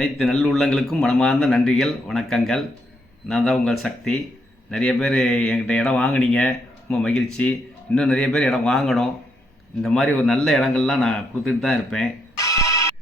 அனைத்து நல்லுள்ளங்களுக்கும் மனமார்ந்த நன்றிகள், வணக்கங்கள். நான் தான் உங்கள் சக்தி. நிறைய பேர் என்கிட்ட இடம் வாங்கினீங்க, ரொம்ப மகிழ்ச்சி. இன்னும் நிறைய பேர் இடம் வாங்கணும். இந்த மாதிரி ஒரு நல்ல இடங்கள்லாம் நான் கொடுத்துட்டு தான் இருப்பேன்.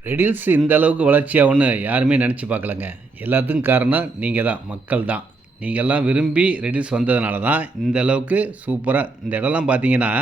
ரெடில்ஸ் இந்த அளவுக்கு வளர்ச்சியாகும்னு யாருமே நினச்சி பார்க்கலங்க. எல்லாத்துக்கும் காரணம் நீங்கள் தான், மக்கள் தான். நீங்கள்லாம் விரும்பி ரெடில்ஸ் வந்ததுனால தான் இந்த அளவுக்கு சூப்பராக இந்த இடம்லாம் பார்த்தீங்கன்னா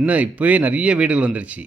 இன்னும் இப்போவே நிறைய வீடுகள் வந்துருச்சு.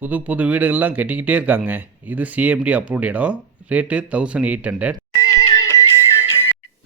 புது புது வீடுகள்லாம் கட்டிக்கிட்டே இருக்காங்க. இது சிஎம்டி அப்ரூவ்ட் இடம். ரேட்டு 1800.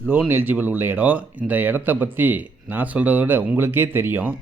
லோன் எலிஜிபிள் உள்ள இடம். இந்த இடத்த பற்றி நான் சொல்கிறத விட உங்களுக்கே தெரியும்.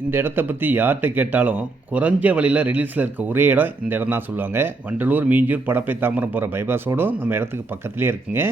இந்த இடத்த பற்றி யார்கிட்ட கேட்டாலும் குறைஞ்ச வழியில் ரிலீஸில் இருக்க ஒரே இடம் இந்த இடம் தான் சொல்லுவாங்க. வண்டலூர், மீஞ்சூர், படப்பை, தாம்பரம் போகிற பைபாஸோடும் நம்ம இடத்துக்கு பக்கத்துலேயே இருக்குங்க.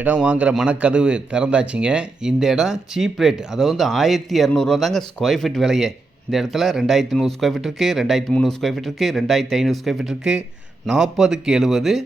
இடம் வாங்குகிற மனக்கதவு திறந்தாச்சுங்க. இந்த இடம் சீப் ரேட், அதாவது 1200 தாங்க ஸ்கொயர் ஃபீட் விலையே. இந்த இடத்துல 2300 ஸ்கொயர் ஃபீட் இருக்குது, 2300 ஸ்கொயர் ஃபீட் இருக்குது, 2500 ஸ்கொயர் ஃபீட் இருக்குது, 40க்கு 70,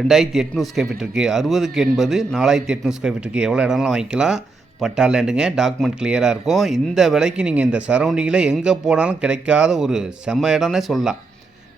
2800 ஸ்கொயர் ஃபீட் இருக்குது, 60க்கு 80, 4800 ஸ்கொயர் ஃபீட் இருக்குது. எவ்வளோ இடம்லாம் வாங்கிக்கலாம். பட்டா லேண்டுங்க, டாக்குமெண்ட் கிளியராக இருக்கும். இந்த விலைக்கு நீங்கள் இந்த சரௌண்டிங்கில் எங்கே போனாலும் கிடைக்காத ஒரு செம்ம இடம்னே சொல்லலாம்.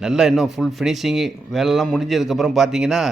நல்லா இன்னும் ஃபுல் ஃபினிஷிங்கு வேலைலாம் முடிஞ்சதுக்கப்புறம் பார்த்தீங்கன்னா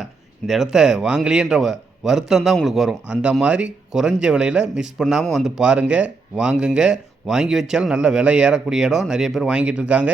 இந்த இடத்த வாங்கலையேன்ற வருத்தம் தான் உங்களுக்கு வரும். அந்த மாதிரி குறைஞ்ச விலையில் மிஸ் பண்ணாமல் வந்து பாருங்கள், வாங்குங்க. வாங்கி வச்சாலும் நல்ல விலை ஏறக்கூடிய இடம். நிறைய பேர் வாங்கிட்டு இருக்காங்க.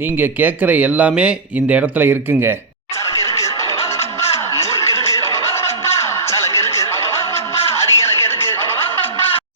நீங்கள் கேட்குற எல்லாமே இந்த இடத்துல இருக்குங்க.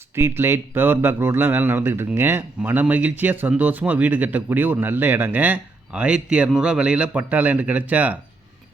ஸ்ட்ரீட் லைட், பேவர் பேக் ரோடெலாம் வேலை நடந்துக்கிட்டு இருக்குங்க. மன மகிழ்ச்சியாக சந்தோஷமாக வீடு கட்டக்கூடிய ஒரு நல்ல இடங்க. 1200 விலையில் பட்டா லேண்டு கிடைச்சா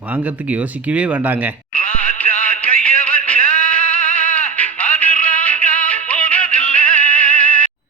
வாங்கிறதுக்கு யோசிக்கவே வேண்டாங்க.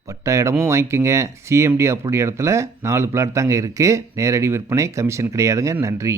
பட்டா இடமும் வாங்கிக்கோங்க. சிஎம்டி அப்ரூவ்ட் இடத்துல 4 பிளாட் தாங்க இருக்குது. நேரடி விற்பனை, கமிஷன் கிடையாதுங்க. நன்றி.